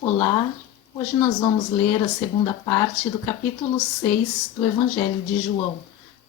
Olá, hoje nós vamos ler a segunda parte do capítulo 6 do Evangelho de João.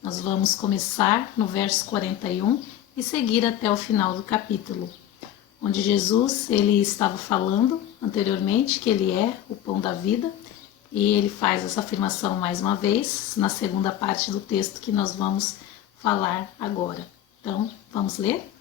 Nós vamos começar no verso 41 e seguir até o final do capítulo, onde Jesus ele estava falando anteriormente que ele é o pão da vida, e ele faz essa afirmação mais uma vez na segunda parte do texto que nós vamos falar agora. Então, vamos ler?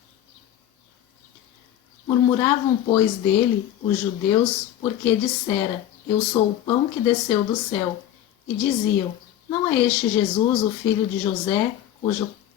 Murmuravam, pois, dele os judeus, porque dissera: Eu sou o pão que desceu do céu. E diziam: Não é este Jesus, o filho de José,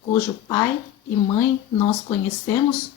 cujo pai e mãe nós conhecemos?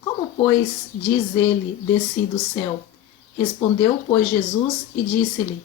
Como, pois, diz ele, desci do céu? Respondeu, pois, Jesus e disse-lhe: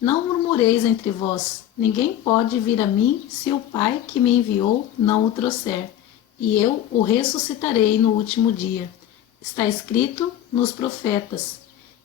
Não murmureis entre vós. Ninguém pode vir a mim se o Pai que me enviou não o trouxer, e eu o ressuscitarei no último dia. Está escrito nos profetas: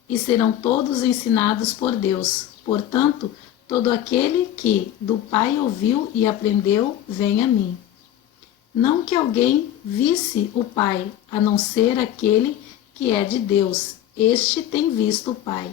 e serão todos ensinados por Deus. Portanto, todo aquele que do Pai ouviu e aprendeu, vem a mim. Não que alguém visse o Pai, a não ser aquele que é de Deus. Este tem visto o Pai.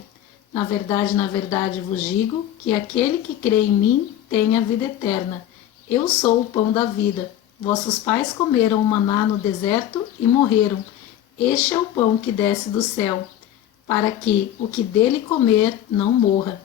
Na verdade vos digo que aquele que crê em mim tem a vida eterna. Eu sou o pão da vida. Vossos pais comeram o maná no deserto e morreram. Este é o pão que desce do céu, para que o que dele comer não morra.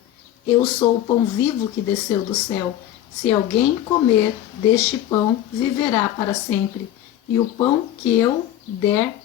Eu sou o pão vivo que desceu do céu. Se alguém comer deste pão, viverá para sempre. E o pão que eu der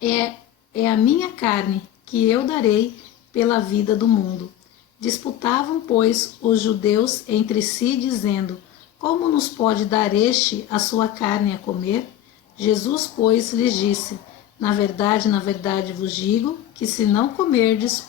é a minha carne, que eu darei pela vida do mundo. Disputavam, pois, os judeus entre si, dizendo: Como nos pode dar este a sua carne a comer? Jesus, pois, lhes disse: na verdade vos digo que se não comerdes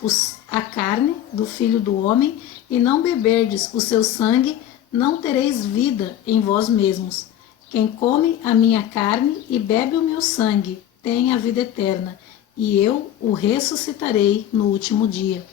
a carne do Filho do Homem e não beberdes o seu sangue, não tereis vida em vós mesmos. Quem come a minha carne e bebe o meu sangue tem a vida eterna, e eu o ressuscitarei no último dia.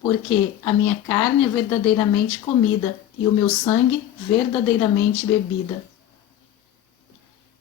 Porque a minha carne é verdadeiramente comida e o meu sangue verdadeiramente bebida.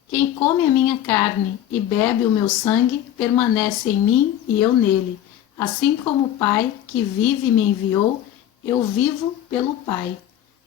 Quem come a minha carne e bebe o meu sangue, permanece em mim e eu nele. Assim como o Pai que vive e me enviou, eu vivo pelo Pai.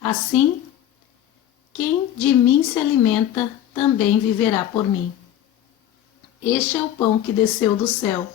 Assim, quem de mim se alimenta, também viverá por mim. Este é o pão que desceu do céu.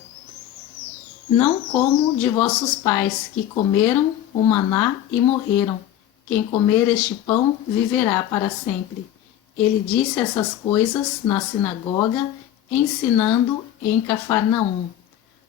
Não como de vossos pais, que comeram o maná e morreram. Quem comer este pão, viverá para sempre. Ele disse essas coisas na sinagoga, ensinando em Cafarnaum.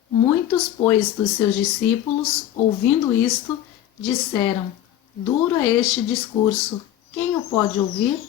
Muitos, pois, dos seus discípulos, ouvindo isto, disseram: Duro é este discurso, quem o pode ouvir?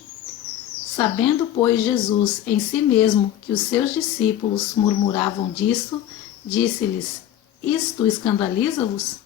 Sabendo, pois, Jesus em si mesmo que os seus discípulos murmuravam disso, disse-lhes: Isto escandaliza-vos?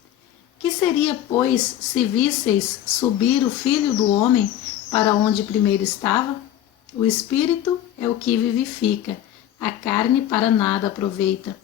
Que seria, pois, se visseis subir o Filho do Homem para onde primeiro estava? O Espírito é o que vivifica, a carne para nada aproveita.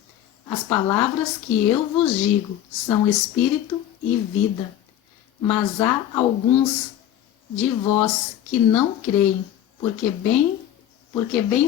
As palavras que eu vos digo são Espírito e vida. Mas há alguns de vós que não creem, porque bem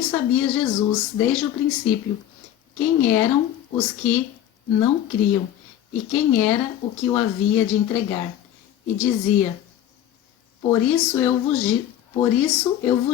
sabia Jesus desde o princípio quem eram os que não criam e quem era o que o havia de entregar. E dizia: Por isso eu vos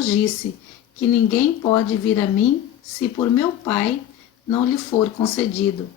disse que ninguém pode vir a mim se por meu Pai não lhe for concedido.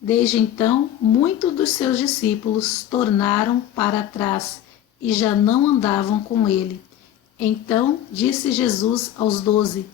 Desde então, muitos dos seus discípulos tornaram para trás e já não andavam com ele. Então disse Jesus aos 12: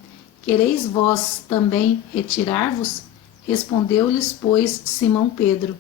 Quereis vós também retirar-vos? Respondeu-lhes, pois, Simão Pedro: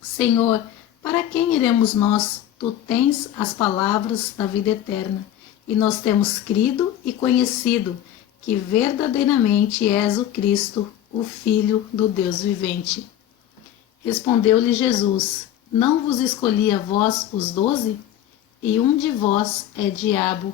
Senhor, para quem iremos nós? Tu tens as palavras da vida eterna, e nós temos crido e conhecido que verdadeiramente és o Cristo, o Filho do Deus vivente. Respondeu-lhe Jesus: Não vos escolhi a vós os 12? E um de vós é diabo.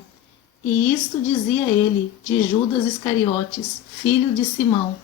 E isto dizia ele de Judas Iscariotes, filho de Simão,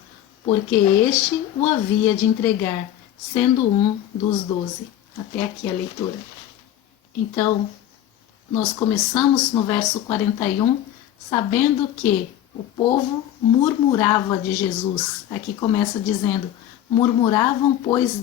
porque este o havia de entregar, sendo um dos 12. Até aqui a leitura. Então, nós começamos no verso 41, sabendo que o povo murmurava de Jesus. Aqui começa dizendo: murmuravam, pois,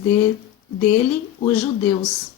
dele os judeus,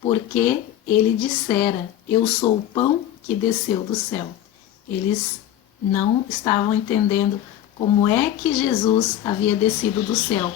porque ele dissera: eu sou o pão que desceu do céu. Eles não estavam entendendo como é que Jesus havia descido do céu.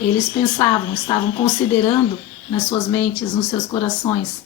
Eles pensavam, estavam considerando nas suas mentes, nos seus corações: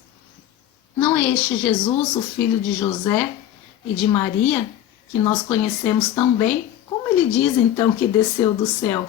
não é este Jesus, o filho de José e de Maria, que nós conhecemos tão bem? Como ele diz então que desceu do céu?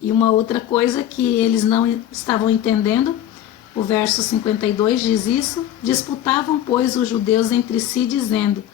E uma outra coisa que eles não estavam entendendo, o verso 52 diz isso: disputavam, pois, os judeus entre si, dizendo: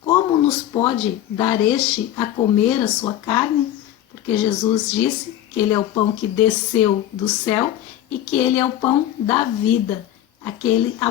como nos pode dar este a comer a sua carne? Porque Jesus disse que ele é o pão que desceu do céu e que ele é o pão da vida,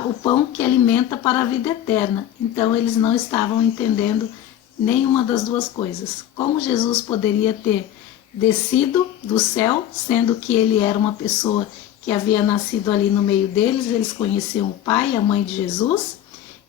o pão que alimenta para a vida eterna. Então eles não estavam entendendo nenhuma das duas coisas. Como Jesus poderia ter descido do céu, sendo que ele era uma pessoa que havia nascido ali no meio deles, eles conheciam o pai e a mãe de Jesus,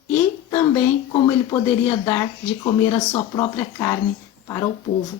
e também como ele poderia dar de comer a sua própria carne para o povo.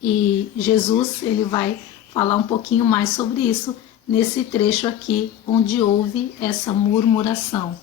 E Jesus, ele vai falar um pouquinho mais sobre isso nesse trecho aqui, onde houve essa murmuração.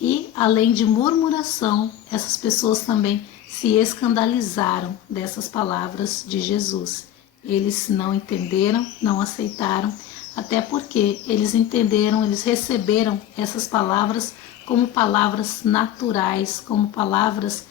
E além de murmuração, essas pessoas também se escandalizaram dessas palavras de Jesus. Eles não entenderam, não aceitaram, até porque eles entenderam, eles receberam essas palavras como palavras naturais, como palavras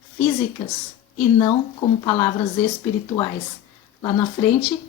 físicas e não como palavras espirituais. Lá na frente,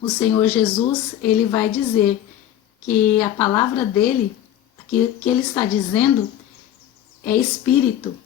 o Senhor Jesus, ele vai dizer que a palavra dele, que ele está dizendo, é espírito.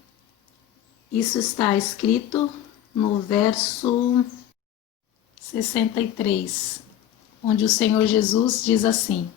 Isso está escrito no verso 63, onde o Senhor Jesus diz assim: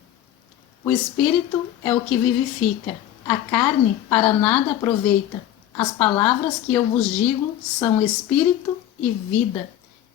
o espírito é o que vivifica, a carne para nada aproveita. As palavras que eu vos digo são espírito e vida.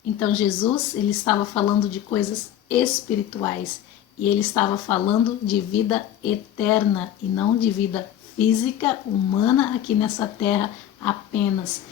Então Jesus, ele estava falando de coisas espirituais e ele estava falando de vida eterna e não de vida física, humana aqui nessa terra apenas.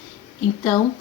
Então,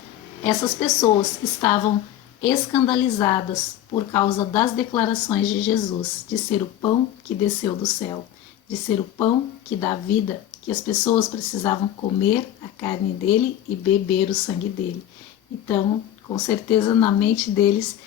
essas pessoas estavam escandalizadas por causa das declarações de Jesus, de ser o pão que desceu do céu, de ser o pão que dá vida, que as pessoas precisavam comer a carne dele e beber o sangue dele. Então, com certeza na mente deles,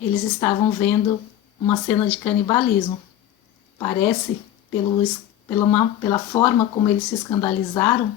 eles estavam vendo uma cena de canibalismo. Parece, pela forma como eles se escandalizaram,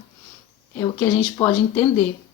é o que a gente pode entender.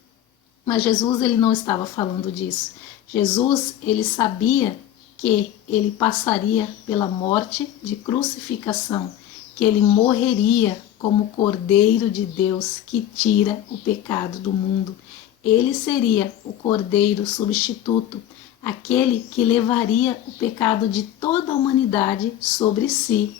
Mas Jesus, ele não estava falando disso. Jesus, ele sabia que ele passaria pela morte de crucificação, que ele morreria como Cordeiro de Deus que tira o pecado do mundo. Ele seria o Cordeiro substituto, aquele que levaria o pecado de toda a humanidade sobre si.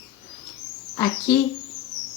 Aqui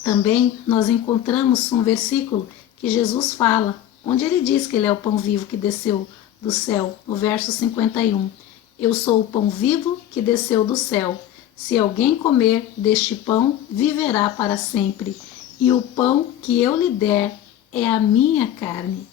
também nós encontramos um versículo que Jesus fala, onde ele diz que ele é o pão vivo que desceu do céu, no verso 51. Eu sou o pão vivo que desceu do céu. Se alguém comer deste pão, viverá para sempre. E o pão que eu lhe der é a minha carne,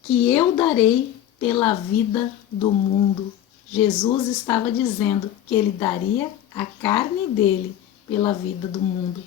que eu darei pela vida do mundo. Jesus estava dizendo que ele daria a carne dele pela vida do mundo.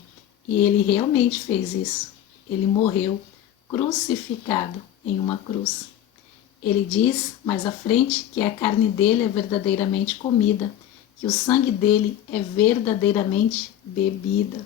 E ele realmente fez isso. Ele morreu crucificado em uma cruz. Ele diz mais à frente que a carne dele é verdadeiramente comida, que o sangue dele é verdadeiramente bebida.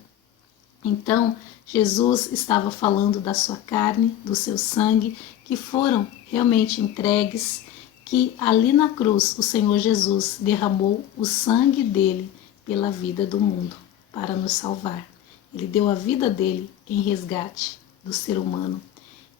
Então, Jesus estava falando da sua carne, do seu sangue, que foram realmente entregues, que ali na cruz o Senhor Jesus derramou o sangue dele pela vida do mundo, para nos salvar. Ele deu a vida dele em resgate do ser humano.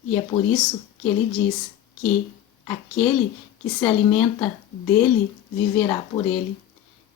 E é por isso que ele diz que aquele que se alimenta dele viverá por ele.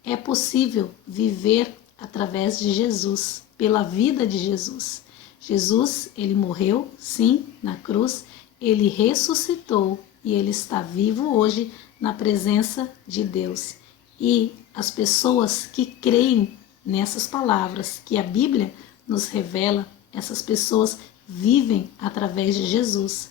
É possível viver através de Jesus, pela vida de Jesus. Jesus, ele morreu, sim, na cruz, ele ressuscitou e ele está vivo hoje na presença de Deus. E as pessoas que creem nessas palavras que a Bíblia nos revela, essas pessoas vivem através de Jesus.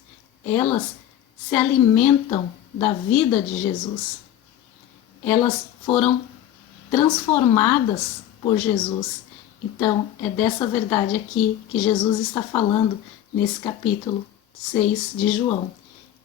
Elas se alimentam da vida de Jesus. Elas foram transformadas por Jesus. Então, é dessa verdade aqui que Jesus está falando nesse capítulo 6 de João.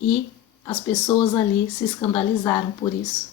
E as pessoas ali se escandalizaram por isso.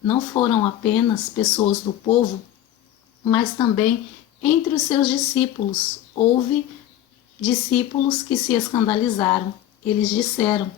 Não foram apenas pessoas do povo, mas também entre os seus discípulos. Houve discípulos que se escandalizaram. Eles disseram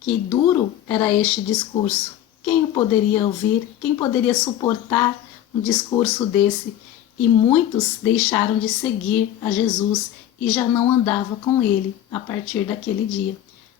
que duro era este discurso. Quem o poderia ouvir? Quem poderia suportar um discurso desse? E muitos deixaram de seguir a Jesus e já não andava com ele a partir daquele dia,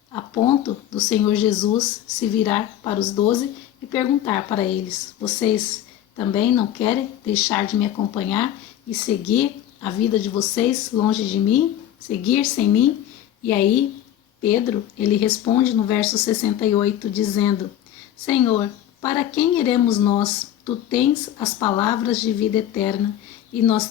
a ponto do Senhor Jesus se virar para os 12 e perguntar para eles: vocês também não querem deixar de me acompanhar e seguir a vida de vocês longe de mim, seguir sem mim? E aí Pedro, ele responde no verso 68 dizendo: Senhor, para quem iremos nós? Tu tens as palavras de vida eterna, e nós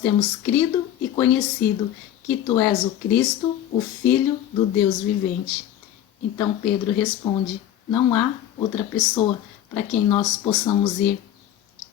temos crido e conhecido que tu és o Cristo, o Filho do Deus vivente. Então Pedro responde: não há outra pessoa para quem nós possamos ir.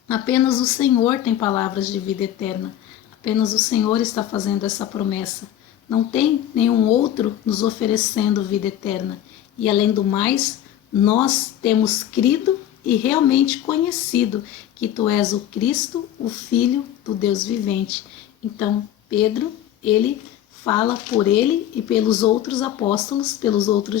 Apenas o Senhor tem palavras de vida eterna. Apenas o Senhor está fazendo essa promessa. Não tem nenhum outro nos oferecendo vida eterna. E além do mais, nós temos crido e realmente conhecido que tu és o Cristo, o Filho do Deus vivente. Então Pedro, ele fala por ele e pelos outros apóstolos, pelos outros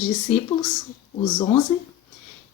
discípulos, os 11,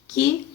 que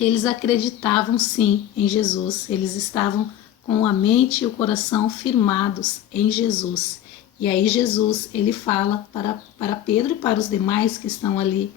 eles acreditavam sim em Jesus. Eles estavam com a mente e o coração firmados em Jesus. E aí Jesus, ele fala para Pedro e para os demais que estão ali,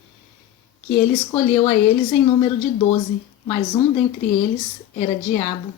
que ele escolheu a eles em número de 12, mas um dentre eles era diabo.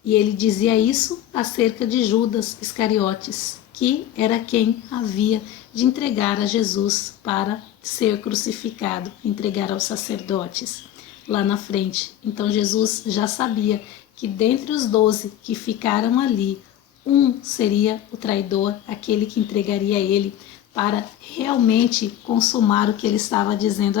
E ele dizia isso acerca de Judas Iscariotes, que era quem havia de entregar a Jesus para ser crucificado, entregar aos sacerdotes lá na frente. Então Jesus já sabia que dentre os 12 que ficaram ali, um seria o traidor, aquele que entregaria ele para realmente consumar o que ele estava dizendo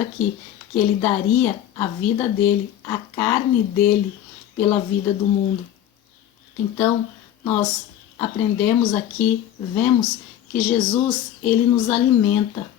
aqui, que ele daria a vida dele, a carne dele, pela vida do mundo. Então, nós aprendemos aqui, vemos que Jesus, ele nos alimenta.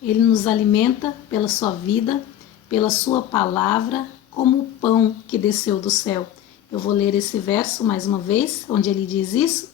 Ele nos alimenta pela sua vida, pela sua palavra, como o pão que desceu do céu. Eu vou ler esse verso mais uma vez, onde ele diz isso,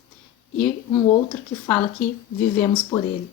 e um outro que fala que vivemos por ele.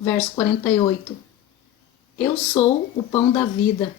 Verso 48. Eu sou o pão da vida.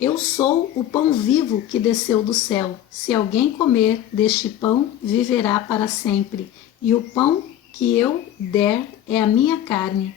Eu sou o pão vivo que desceu do céu. Se alguém comer deste pão, viverá para sempre. E o pão que eu der é a minha carne,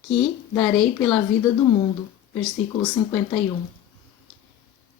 que darei pela vida do mundo. Versículo 51.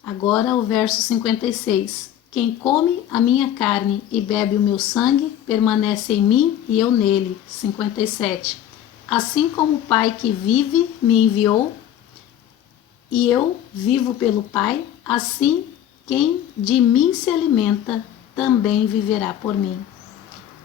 Agora o verso 56. Quem come a minha carne e bebe o meu sangue, permanece em mim e eu nele. 57. Assim como o Pai que vive me enviou, e eu vivo pelo Pai, assim quem de mim se alimenta, também viverá por mim.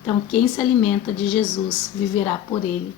Então, quem se alimenta de Jesus, viverá por ele.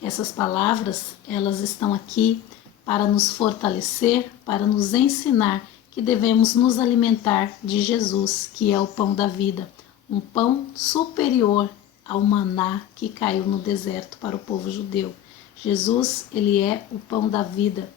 Essas palavras, elas estão aqui para nos fortalecer, para nos ensinar que devemos nos alimentar de Jesus, que é o pão da vida, um pão superior ao maná que caiu no deserto para o povo judeu. Jesus, ele é o pão da vida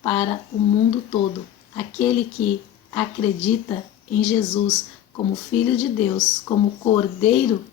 para o mundo todo. Aquele que acredita em Jesus como Filho de Deus, como Cordeiro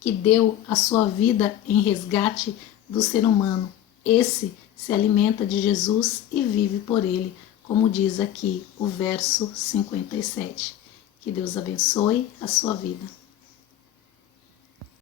que deu a sua vida em resgate do ser humano. Esse se alimenta de Jesus e vive por ele, como diz aqui o verso 57. Que Deus abençoe a sua vida.